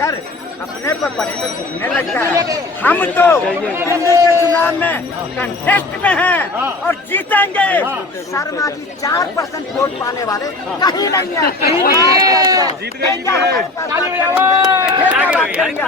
अगर अपने पर पड़े तो दिखने लगता है। हम तो दिल्ली के चुनाव में कंटेस्ट में हैं और जीतेंगे। शर्मा जी 4% वोट पाने वाले कहीं नहीं है।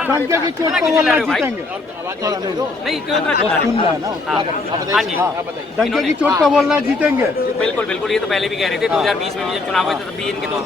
डंके की चोट पर बोलना जीतेंगे नहीं क्यों ना सुन रहा है ना। हाँ जी डंके की चोट पर बोलना जीतेंगे। बिल्कुल बिल्कुल, ये तो पहले भी कह रहे थे 2020 में भी जब चुनाव हुए थे तब भी इनके तो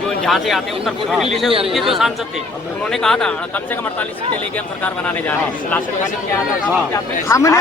जो जहाँ से आते हैं उत्तर पूर्व दिल्ली से उनके जो सांसद थे उन्होंने कहा था कम से कम 48 सीटें लेके हम सरकार बनाने जा रहे हैं। लास्ट में क्या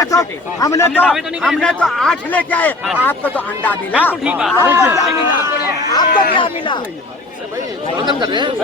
था हमने तो 8 लेके आए, आपको तो अंडा मिला। ठीक बात आपको क्या मिला?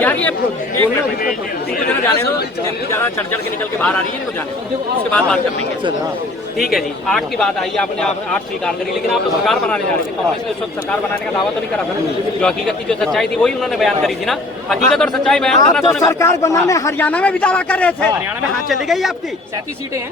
यार ये इनको जरा जाने दो, जिनकी ज्यादा चढ़ चढ़ के निकल के बाहर आ रही है इनको जाने दो, उसके बाद बात कर लेंगे। ठीक है जी, 8 की बात आई, आपने 8 स्वीकार करी, लेकिन आप तो सरकार बनाने जा रहे थे। कांग्रेस ने उस वक्त सरकार बनाने का दावा तो नहीं करा था। जो हकीकत की जो सच्चाई थी वही उन्होंने बयान करी थी ना। हकीकत और सच्चाई बयान करना तो सरकार बनाने हरियाणा में भी दावा कर रहे थे। हरियाणा में कहाँ चली गई आपकी? 37 सीटें हैं,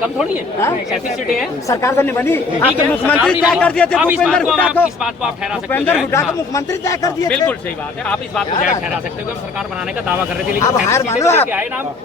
कम थोड़ी है। 37 सीटें हैं, सरकार तो नहीं बनी। ठीक है, मुख्यमंत्री तय कर दिए थे भूपेंद्र हुड्डा को। इस बात को आप ठहरा सकते भूपेंद्र हैं। हुड्डा को मुख्यमंत्री तय कर दिए थे। बिल्कुल सही बात है, आप इस बात को जायज ठहरा सकते हो कि हम सरकार बनाने का दावा कर रहे थे, लेकिन अब हार 37 मानो सीटें आप। लेके आए ना आप।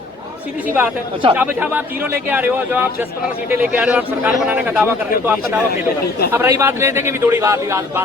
सीधी सी बात है। जब आप 0 लेके आ रहे हो, जो आप 10-15 सीटें लेके आ रहे हो, आप सरकार बनाने का दावा कर रहे हो, तो आपका दावा फेल होगा। अब रही बात लेते कि भी थोड़ी बात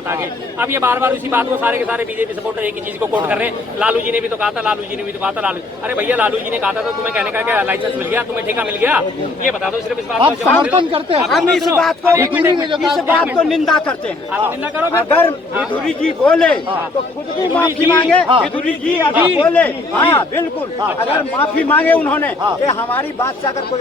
आ गई। अब ये बार बार उसी बात को सारे के सारे बीजेपी सपोर्टर एक ही चीज को कोट कर रहे हैं। लालू जी ने भी तो कहा था, लालू जी ने भी तो कहा था। अरे भैया, लालू जी ने कहा था तो तुम्हें कहने का क्या लाइसेंस मिल गया, तुम्हें ठेका मिल गया? ये बता दो सिर्फ इस बात आप समर्थन करते हैं। हम इस बात को निंदा करते हैं। आप निंदा करो। अगर विधुरी जी बोले तो खुद भी माफी मांगे। विधुरी जी अभी बोले, हाँ बिल्कुल, अगर माफी मांगे उन्होंने कि हमारी बात से अगर कोई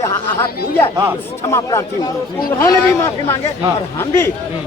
आहत हुई है क्षमा प्रार्थी हूँ, उन्होंने भी माफी मांगे। और हम भी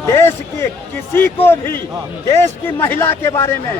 देश के किसी को भी देश की महिला के बारे में,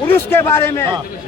पुरुष के बारे में,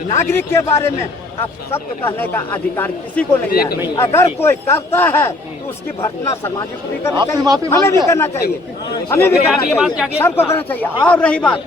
नागरिक के बारे में आप सब कहने का अधिकार किसी को नहीं है। अगर कोई करता है तो उसकी भर्त्सना समाज को भी करना चाहिए, हमें भी करना चाहिए, हमें भी करना चाहिए, सबको करना चाहिए। और रही बात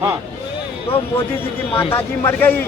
तो मोदी जी की माता जी मर गई,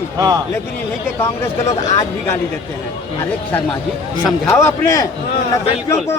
लेकिन इन्हीं के कांग्रेस के लोग आज भी गाली देते हैं। अरे शर्मा जी समझाओ अपने लड़कियों को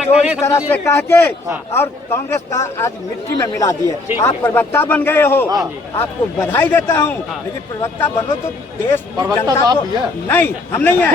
जो इस तरह से कह के और कांग्रेस का आज मिट्टी में मिला दिए। आप प्रवक्ता बन गए हो, आपको बधाई देता हूँ, लेकिन प्रवक्ता बनो तो देश जनता को नहीं, हम नहीं है,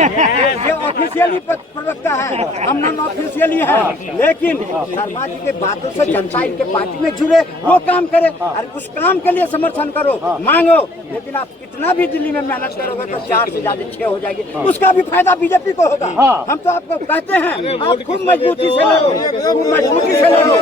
ये ऑफिशियली प्रवक्ता है, हम नॉन ऑफिशियली है। लेकिन शर्मा जी के बातों से जनता इनके पार्टी में जुड़े, वो काम करे और उस काम के लिए समर्थन करो, मांगो। लेकिन आप कितना भी दिल्ली में मेहनत करोगे तो 4 से ज्यादा 6 हो जाएगी, उसका भी फायदा बीजेपी को होगा। हम तो आपको कहते हैं आप खूब मजबूती से लड़ो, खूब मजबूती से लड़ो।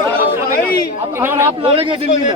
आप लड़ेंगे दिल्ली में?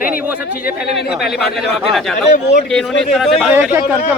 नहीं, वो सब चीजें पहले मैंने पहली बात का जवाब देना चाहता हूँ कि इन्होंने इस तरह से बात करी,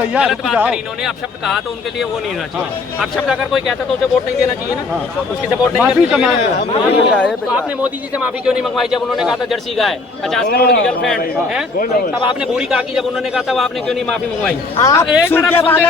गलत बात करी इन्होंने, अपशब्द कहा तो उनके लिए वो नहीं होना चाहिए। अपशब्द अगर कोई कहता तो उसे वोट नहीं देना चाहिए ना, उसकी सपोर्ट नहीं करनी चाहिए। तो आपने मोदी जी से माफी क्यों नहीं मंगवाई जब उन्होंने कहा था जर्सी गाय 50 करोड़ की गर्लफ्रेंड है? तब आपने बुरी कहा कि जब उन्होंने कहा था आपने क्यों नहीं माफी मंगवाई? आप एक मिनट सुनते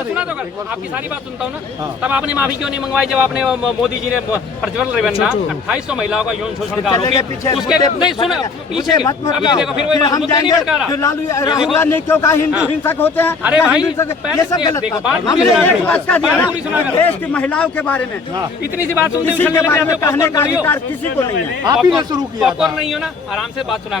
सुना हैं, तो आपकी सारी बात सुनता हूँ ना। तब आपने माफी क्यों नहीं मंगवाई जब आपने मोदी जी ने प्रज्वल रेवन्ना 2800 महिलाओं का यौन शोषण का आरोपी उसके नहीं सुना पीछे मत अभी देखो फिर वही हम जाएंगे जो लालू राहुल गांधी ने क्यों कहा हिंदू हिंसक होते हैं। अरे भाई, ये सब गलत बात। हमने एक बात कह दिया ना, देश की महिलाओं के बारे में इतनी सी बात सुनते किसी के बारे में कहने का अधिकार किसी को नहीं है। आप ही ने शुरू किया था। पॉपकॉर्न नहीं हो ना, आराम से बात सुना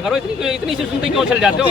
करो। इतनी सी सुनते क्यों चल जाते हो?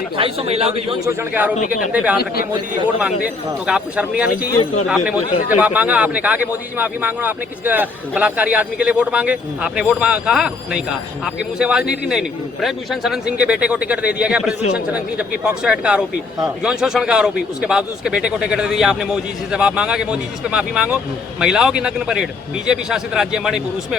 250 महिलाओं के यौन शोषण के आरोपी के कंधे पे हाथ रख के मोदी जी वोट मांगते हैं तो आपको शर्म नहीं आनी चाहिए? आपने मोदी जी से जवाब मांगा, आपने कहा कि मोदी जी माफी मांगो, आपने किस बलात्कारी आदमी के लिए वोट मांगे? आपने वोट कहा नहीं कहा, आपके मुंह से आवाज नहीं थी? नहीं। ब्रजभूषण शरण सिंह के बेटे को टिकट दे दिया गया। ब्रजभूषण शरण सिंह जबकि पॉक्सो एक्ट का आरोपी, यौन शोषण का आरोपी, उसके बावजूद उसके बेटे को टिकट दे दिया। आपने मोदी जी से जवाब मांगा कि मोदी जी इस पे माफी मांगो। महिलाओं की नग्न परेड बीजेपी शासित राज्य मणिपुर, उसमें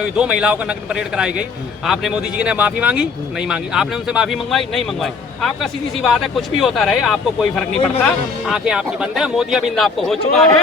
हुई 2 महिलाओं का नग्न परेड कराई गई। आपने मोदी जी ने माफी मांगी? नहीं मांगी। आपने उनसे माफी मंगवाई? नहीं मंगवाई। आपका सीधी सी बात है, कुछ भी होता रहे आपको कोई फर्क नहीं पड़ता, आंखें आपकी बंद है। मोतियाबिंद आपको हो चुका है,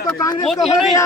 तो कांग्रेस को हो गया,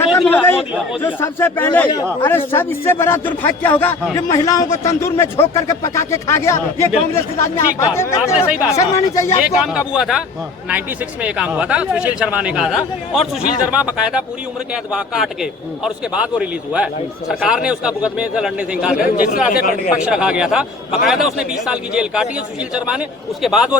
खत्म हो गई। जो सबसे पहले, अरे सब इससे बड़ा दुर्भाग्य क्या होगा जब महिलाओं को तंदूर में झोंक करके पका के खा गया। ये कांग्रेस के राज में आप बातें करते हो, शर्म आनी चाहिए आपको। ये काम कब हुआ था? 96 में ये काम हुआ था, सुशील शर्मा ने कहा था। और सुशील शर्मा बकायदा पूरी उम्र कैद काट के और उसके बाद वो रिलीज हुआ है। सरकार ने उसका मुकदमे से लड़ने से इंकार कर, जिस तरह से पक्ष रखा गया था, बकायदा उसने 20 साल की जेल काटी है सुशील शर्मा ने। उसके बाद वो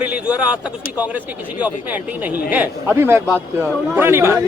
रिलीज हुआ, आज तक उसकी कांग्रेस के किसी भी ऑफिस में एंट्री नहीं है। अभी मैं एक बात पुरानी बात।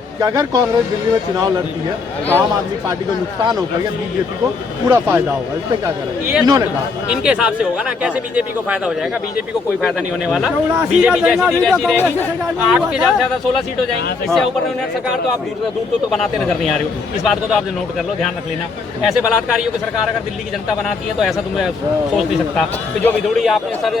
कि अगर कांग्रेस दिल्ली में चुनाव लड़ती है तो आम आदमी पार्टी को नुकसान होगा या बीजेपी को पूरा फायदा होगा, इससे क्या करें? इन्होंने कहा इनके हिसाब से होगा ना, कैसे बीजेपी को फायदा हो जाएगा? बीजेपी को कोई फायदा नहीं होने वाला। बीजेपी जैसी थी वैसी रहेगी, 8 के ज्यादा 16 सीट हो जाएंगी। इससे ऊपर यूनियन सरकार तो आप दूर तो बनाते नजर नहीं आ रहे हो। इस बात को तो आप नोट कर लो, ध्यान रख लेना। ऐसे बलात्कारियों की सरकार अगर दिल्ली की जनता बनाती है तो ऐसा तुम सोच नहीं सकता कि जो विधोड़ी आपने सर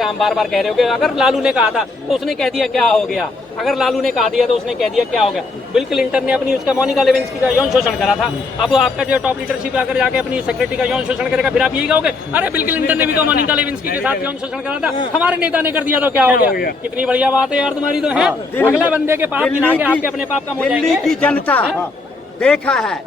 हम बार बार कह रहे हो कि अगर लालू ने कहा था तो उसने कह दिया क्या हो गया, अगर लालू ने कहा दिया तो उसने कह दिया क्या हो गया। बिल क्लिंटन ने अपनी उसका मोनिका लेविंस्की का यौन शोषण करा था, अब वो आपका जो टॉप लीडरशिप अगर जाके अपनी सेक्रेटरी का यौन शोषण करेगा फिर आप यही कहोगे अरे बिल क्लिंटन ने भी तो मोनिका लेविंस्की के साथ यौन शोषण करा था, हमारे नेता ने कर दिया तो क्या हो गया। कितनी बढ़िया बात है यार तुम्हारी तो है। अगले बंदे के पाप गिना के आपके अपने पाप का हो जाएंगे। दिल्ली की जनता देखा है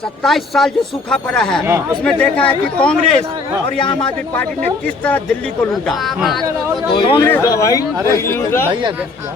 27 साल जो सूखा पड़ा है उसमें देखा है कि कांग्रेस और ये आम आदमी पार्टी ने किस तरह दिल्ली को लूटा। कांग्रेस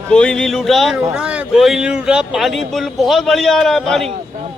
कोई नहीं लूटा। पानी बहुत बढ़िया आ रहा है, पानी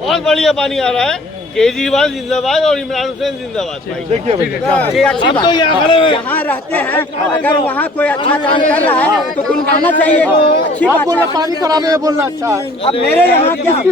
बहुत बढ़िया पानी आ रहा है। केजरीवाल जिंदाबाद और इमरान हुसैन जिंदाबाद। देखिए भैया, ये अच्छी बात है। जहाँ रहते हैं अगर वहाँ कोई अच्छा काम कर रहा है तो गुनगाना चाहिए, अच्छी आप बात बोलना है। पानी खराब है बोलना अच्छा है। अब मेरे यहाँ क्या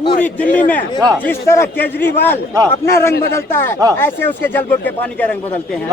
पूरी दिल्ली में जिस तरह केजरीवाल अपना रंग बदलता है ऐसे उसके जलगोट के पानी का रंग बदलते हैं।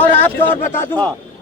और आपको और बता दूं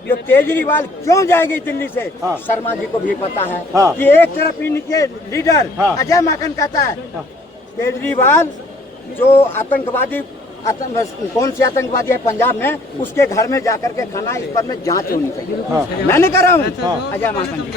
ये केजरीवाल क्यों जाएगी दिल्ली से, शर्मा जी को भी पता है कि एक तरफ इनके लीडर अजय माकन कहता है केजरीवाल जो आतंकवादी कौन से आतंकवादी है पंजाब में उसके घर में जाकर के खाना, इस पर में जांच होनी चाहिए। मैंने कह रहा हूँ अजय माकन जी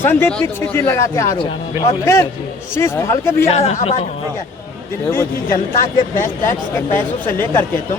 संदीप की छिटी लगाते आरोप और फिर शीश हल्के भी आवाज उठेगा। दिल्ली की जनता के टैक्स के पैसों से लेकर के तुम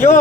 जो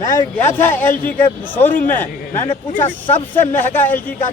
मैं गया था एलजी के शोरूम में, मैंने पूछा सबसे महंगा एलजी का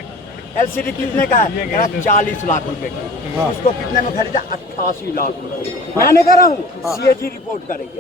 एलसीडी कितने का है, कह रहा 40 लाख रुपए का। उसको कितने में खरीदा? 88 लाख रुपए। मैंने कह रहा हूँ सीएजी रिपोर्ट करेगी।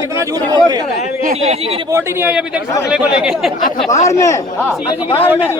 कितना झूठ बोल रहे हैं। सीएजी की रिपोर्ट ही नहीं आई अभी तक इस मामले को लेके। अखबार में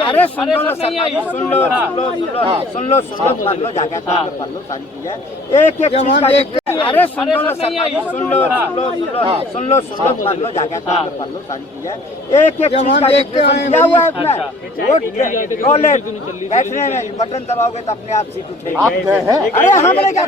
अरे सुन लो पढ़ लो जाके पढ़ लो सारी चीजें एक एक अरे सुन लो पढ़ लो जाके पढ़ लो सारी चीजें एक एक क्या हुआ है। वोट टॉयलेट बैठने में बटन दबाओगे तो अपने आप सीट उठेगी। अरे हमने क्या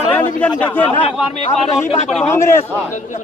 टेलीविजन देखिए ना। अब रही बात कांग्रेस,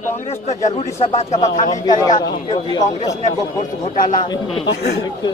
कांग्रेस तो जरूर इस बात का बखान नहीं करेगा क्योंकि कांग्रेस ने बोफोर्स घोटाला, इंस्पेक्टर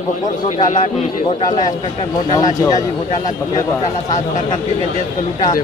घोटाला, जीजाजी घोटाला, दुनिया घोटाला साथ करके देश को लूटा।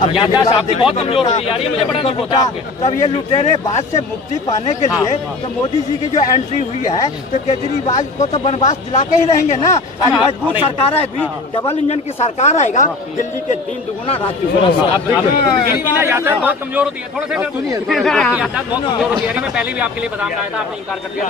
अब याददाश्त आपकी बहुत कमजोर होती है, मुझे बड़ा दुख होता है। तब ये लुटेरे बाद से मुक्ति पाने के लिए तो मोदी जी की जो एंट्री हुई है तो केजरीवाल को तो वनवास दिला के ही रहेंगे ना। अभी मजबूत सरकार आएगी, डबल इंजन की सरकार आएगा, दिल्ली के 3 दुगुना रात इनकी ना याददाश्त बहुत कमजोर होती है। थोड़ा सा याददाश्त बहुत कमजोर होती है। मैं पहले भी आपके लिए बता रहा था, आपने इनकार कर दिया।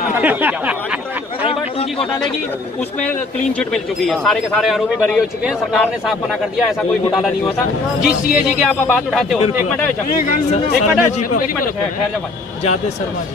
2G घोटाले की उसमें क्लीन चिट मिल चुकी है, सारे के सारे आरोपी बरी हो चुके हैं। सरकार ने साफ मना कर दिया ऐसा कोई घोटाला नहीं हुआ था। जिस सीएजी आप बात उठाते हो, एक मिनट ठहर जाओ।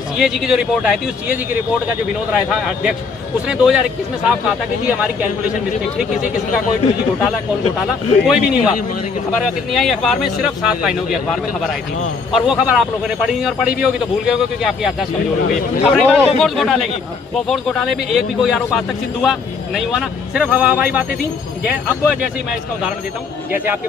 सीएजी की जो रिपोर्ट आई थी उस सीएजी की रिपोर्ट का जो विनोद राय था अध्यक्ष, उसने 2021 में साफ कहा था कि जी हमारी कैलकुलेशन मिस्टेक थी, किसी किस्म का कोई 2G घोटाला कौन घोटाला कोई भी नहीं हुआ। खबर कितनी आई अखबार में? सिर्फ 7 लाइनों की अखबार में खबर आई थी और वो खबर आप लोगों ने पढ़ी नहीं और पढ़ी भी होगी तो भूल गए होगे क्योंकि आपकी याददाश्त कमजोर हो गई। बोफोर्स घोटाले की, बोफोर्स घोटाले में एक भी कोई आरोप आज तक सिद्ध हुआ नहीं हुआ ना, सिर्फ हवाई बातें थी। अब जैसे मैं इसका उदाहरण देता हूँ, जैसे आपके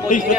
मोदी जी ने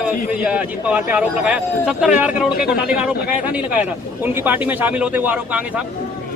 अजीत पवार पे आरोप लगाया, 70,000 करोड़ के घोटाले का आरोप लगाया था, नहीं लगाया था? उनकी पार्टी में शामिल होते वो आरोप कहाँ गए साहब?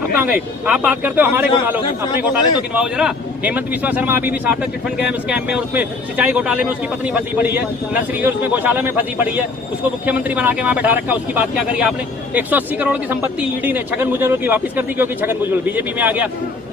अब कहाँ गए? आप बात करते हो हमारे घोटालों की, अपने घोटाले तो गिनवाओ जरा। हेमंत बिस्वा शर्मा अभी भी सार्थक चिटफंड स्कैम में और उसमें सिंचाई घोटाले में उसकी पत्नी फंसी पड़ी है, नर्सरी और उसमें गौशाला में फंसी पड़ी है, उसको मुख्यमंत्री बना के वहाँ बैठा रखा, उसकी बात क्या करी आपने? 180 करोड़ की संपत्ति ईडी ने छगन भुजबल की वापस कर दी क्योंकि छगन भुजबल बीजेपी में आ गया।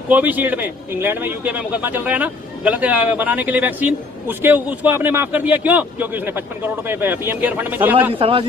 कोविशील्ड में इंग्लैंड में यूके में मुकदमा चल रहा है ना गलत बनाने के लिए वैक्सीन, उसको आपने माफ कर दिया। क्यों? क्योंकि उसने 55 करोड़ रुपए पीएम केयर फंड में दिया था। शर्मा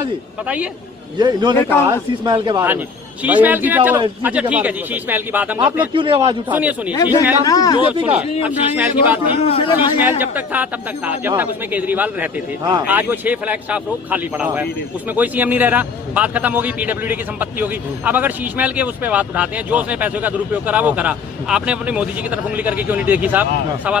जी बताइए। ये इन्होंने कहा शीश महल के बारे में। शीश महल की चलो अच्छा ठीक है जी, शीश महल की बात हम आप लोग क्यों नहीं आवाज उठा? सुनिए शीश महल जो सुनिए, अब शीश महल की बात थी। शीश महल जब तक था तब तक था, जब तक उसमें केजरीवाल रहते थे। आज वो 6 फ्लैग स्टाफ रोड खाली पड़ा हुआ है, उसमें कोई सीएम नहीं रह रहा, बात खत्म होगी, पीडब्ल्यूडी की संपत्ति होगी। अब अगर शीश महल के उस पर बात उठाते हैं, जो उसने पैसों का दुरुपयोग करा वो करा, आपने अपने मोदी जी की तरफ उंगली करके क्यों नहीं देखी साहब? 1.25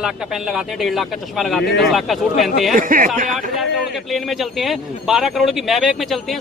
लाख का पेन लगाते हैं, 1.5 लाख का चश्मा लगाते हैं, 10 लाख का सूट पहनते हैं, 8,500 करोड़ के प्लेन में चलते हैं, 12 करोड़ की मैबैक में चलते हैं,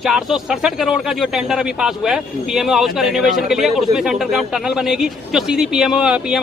467 करोड़ का जो टेंडर अभी पास हुआ है है पीएम हाउस का रेनोवेशन के लिए, और उसमें से अंडरग्राउंड टनल बनेगी जो सीधी पीएम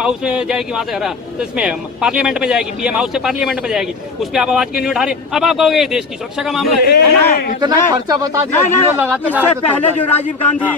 हाउस में जाएगी, वहां से इसमें पार्लियामेंट में जाएगी, पीएम हाउस से पार्लियामेंट में जाएगी। उस पर आप आवाज क्यों नहीं उठा रहे? अब आप कहोगे देश की सुरक्षा का मामला है। इतना खर्चा बता दिया, जीरो लगाते इससे पहले जो राजीव गांधी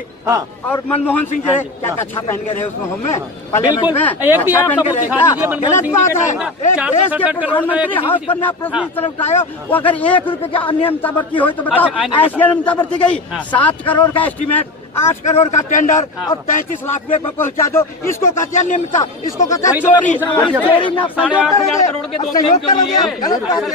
और मनमोहन सिंह जो क्या कच्छा पहन गए थे उसमें होम में, बिल्कुल एक भी आप सबूत दिखा दीजिए मनमोहन गलत सिंह बात के है। टाइम का देश के 467 करोड़ का प्रधानमंत्री हाउस पर ना प्रश्न इस तरह उठायो, वो अगर 1 रुपए की अनियमितता बरती हो तो बताओ। अच्छा, ऐसी अनियमितता बरती गई, 7 करोड़ का एस्टीमेट, 8 करोड़ का टेंडर और 33 लाख रुपए पर पहुंचा दो, इसको कहते हैं नियमितता, इसको कहते हैं चोरी। चोरी में आप सहयोग 8,500 करोगे, करोड़ के 2 आप प्लेन सहयोग क्यों लिए करोगे, गलत बात है।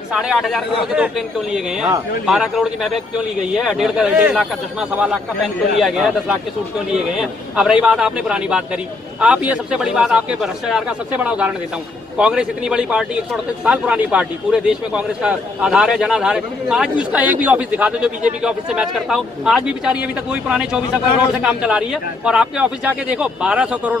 8,500 करोड़ के 2 प्लेन क्यों लिए गए हैं? 12 करोड़ की मैबैक क्यों ली गई है? 1.5 लाख का चश्मा, 1.25 लाख का पेन क्यों लिया गया है? 10 लाख के सूट क्यों लिए गए हैं? अब रही बात, आपने पुरानी बात करी, आप ये सबसे बड़ी बात, आपके भ्रष्टाचार का सबसे बड़ा उदाहरण देता हूँ। कांग्रेस इतनी बड़ी पार्टी, 138 साल पुरानी पार्टी, पूरे देश में कांग्रेस का आधार है, जनाधार है। आज भी उसका एक भी ऑफिस दिखा दो जो बीजेपी के ऑफिस से मैच करता हूँ। आज भी बेचारी अभी तक वही पुराने 24 करोड़ से काम चला रही है। और आपके ऑफिस जाके देखो, 1200 करोड़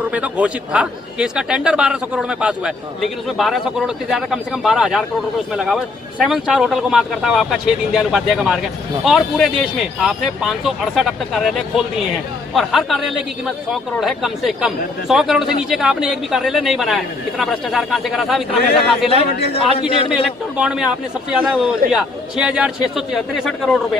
रुपए तो घोषित था कि इसका टेंडर 1200 करोड़ में पास हुआ है, लेकिन उसमें 1200 करोड़ से ज्यादा, कम से कम 12,000 करोड़ रुपए उसमें लगा हुआ है। 7 स्टार होटल को मात करता हुआ आपका 6 दीनदयाल उपाध्याय का मार्ग है। और पूरे देश में आपने 568 अब तक कार्यालय खोल दिए हैं, और हर कार्यालय की कीमत 100 करोड़ है कम से कम। 100 करोड़ से नीचे का आपने एक भी कार्यालय नहीं बनाया। इतना भ्रष्टाचार कहाँ से करा साहब? इतना पैसा कहाँ से लाए? आज की डेट में इलेक्ट्रल बॉन्ड में आपने सबसे ज्यादा लिया, 6,663 करोड़ रुपए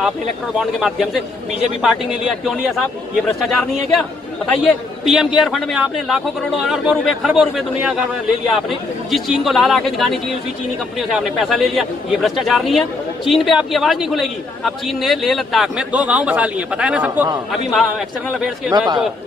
आपने इलेक्ट्रल बॉन्ड के माध्यम से बीजेपी पार्टी ने लिया। क्यों लिया साहब? ये भ्रष्टाचार नहीं है क्या? बताइए। पीएम केयर फंड में आपने लाखों करोड़ों अरबों रुपए, खरबों रुपए दुनिया का ले लिया आपने। जिस चीन को ला के दिखानी चाहिए उसी चीनी कंपनियों से आपने पैसा ले लिया। ये भ्रष्टाचार नहीं है? चीन पे आपकी आवाज नहीं खुलेगी। अब चीन ने लेह लद्दाख में 2 गांव बसा लिए, पता है ना सबको। अभी एक्सटर्नल अफेयर्स के जो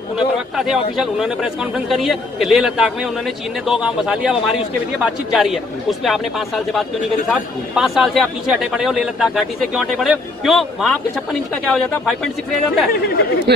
प्रवक्ता थे ऑफिशियल, उन्होंने प्रेस कॉन्फ्रेंस करी है कि लेह लद्दाख में उन्होंने, चीन ने 2 गांव बसा लिया। अब हमारी उसके लिए बातचीत जारी है। उस पर आपने 5 साल से बात क्यों नहीं करी साहब? 5 साल से आप पीछे हटे पड़े हो। लेह लद्दाख घाटी से क्यों हटे पड़े हो? क्यों? वहाँ आपके 56 इंच का क्या हो जाता है? 5.6 रह जाता है।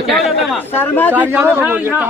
क्या हो जाता है वहाँ? शर्मा जी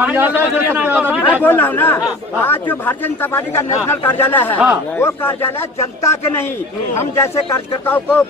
मैं बोल रहा हूँ ना, आज जो भारतीय जनता पार्टी का नेशनल कार्यालय है, वो कार्यालय जनता के नहीं, हम जैसे कार्यकर्ताओं को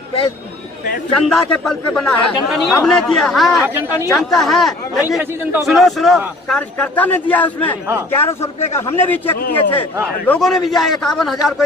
चंदा के बल पे बना है। जनता नहीं हमने दिया है, जनता नहीं जनता है, कैसी जनता लेकिन होगा? सुनो, कार्यकर्ता ने दिया उसमें 1100 रुपए का, हमने भी चेक दिए थे, लोगों ने भी दिया 51,000 को।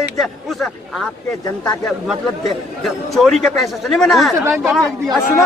उस आपके जनता के मतलब चोरी के पैसे से नहीं बना है।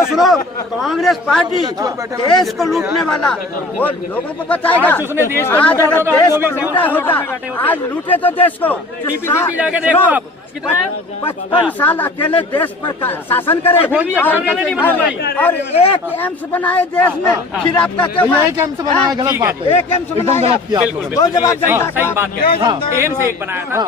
सुनो, कांग्रेस पार्टी देश को लूटने वाला, वो लोगों को बताएगा। उसने देश को आज अगर लूटा देश होगा, को लूटा होता, आज लूटे तो देश को। TPCC जाके देखो आप, कितना है? 55 साल अकेले देश पर शासन करे और एक एम्स बनाए देश में, फिर आप कहते हो एक एम्स बनाया, गलत बात है। एक एम्स एकदम बनाया, गलत किया आप लोगों ने। दो जवाब जनता सही का। बात है। एम्स एक बनाया था।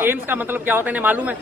एम्स का मतलब क्या होता है इन्हें मालूम है?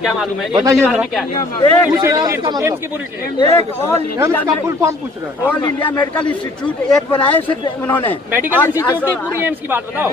क्या मालूम है? एम्स के बताइए बारे में जरा। क्या है? एम्स की पूरी एक एम्स का फुल फॉर्म पूछ रहे हैं। ऑल इंडिया मेडिकल इंस्टीट्यूट एक बनाए सिर्फ उन्होंने। मेडिकल इंस्टीट्यूट की पूरी एम्स की बात बताओ।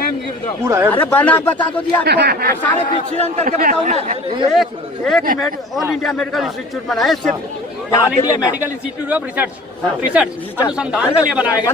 पूरा है। अरे बना बता दो दिया आपको, सारे विच्छेदन करके बताऊं मैं। एक ऑल इंडिया मेडिकल इंस्टीट्यूट बनाए सिर्फ all India medical institute of research अनुसंधान के लिए बनाया गया।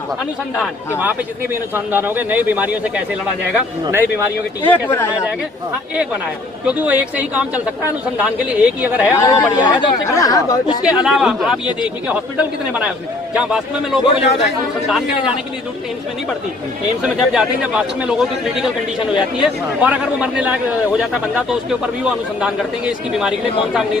अनुसंधान कि वहाँ पे जितने भी अनुसंधान हो गए, नई बीमारियों से कैसे लड़ा जाएगा, नई बीमारियों के टीके कैसे बनाए जाएंगे। हाँ, एक बनाया, क्योंकि वो एक से ही काम चल सकता है। अनुसंधान के लिए एक ही अगर है और वो बढ़िया है तो उससे काम। उसके अलावा आप ये देखिए कि हॉस्पिटल कितने बनाए उसने, जहाँ वास्तव में लोगों को अनुसंधान के लिए जाने के लिए जरूरत एम्स में नहीं पड़ती। एम्स में जब जाते हैं, जब वास्तव में लोगों की क्रिटिकल कंडीशन हो जाती है और अगर वो मरने लायक हो जाता है बंदा, तो उसके ऊपर भी वो अनुसंधान करते हैं इसकी बीमारी के लिए कौन सा नई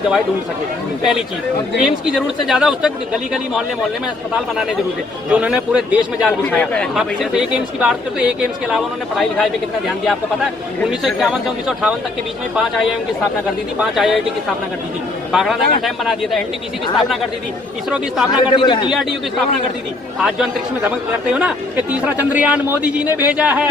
दवाई ढूंढ सके। पहली चीज, एम्स की जरूरत से ज्यादा उस तक गली गली मोहल्ले मोहल्ले में अस्पताल बनाने जरूरत है, जो उन्होंने पूरे देश में जाल बिछाया। आप सिर्फ एक एम्स की बात करते हो, एक एम्स के अलावा उन्होंने पढ़ाई लिखाई पे कितना ध्यान दिया आपको पता है? 1951 से 1958 तक के बीच में 5 IIM की स्थापना कर दी थी, 5 IIT की स्थापना कर दी थी, बागड़ानागा डैम बना दिया था, NTPC की स्थापना कर दी थी, इसरो की स्थापना कर दी थी, DRDO की स्थापना कर दी थी। आज जो अंतरिक्ष में धमक करते हो ना कि तीसरा चंद्रयान मोदी जी ने भेजा है,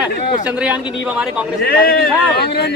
उस चंद्रयान की नींव हमारे कांग्रेस ने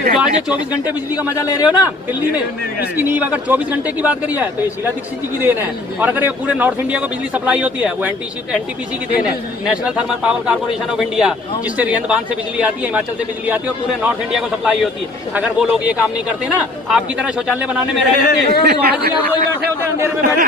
जो आज ये 24 घंटे बिजली का मजा ले रहे हो ना दिल्ली में, इसकी नींव अगर 24 घंटे की बात करी है तो ये शीला दीक्षित जी की देन है। और अगर ये पूरे नॉर्थ इंडिया को बिजली सप्लाई होती है वो NTPC की देन है, national thermal power corporation of India, जिससे रियंद बांध से बिजली आती है, हिमाचल से बिजली आती है और पूरे नॉर्थ इंडिया को सप्लाई होती है। अगर वो लोग ये काम नहीं करते ना, आपकी तरह शौचालय बनाने में रह जाते तो आज ही आप वही बैठे होते अंधेरे में बैठे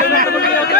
होते।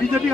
बीजेपी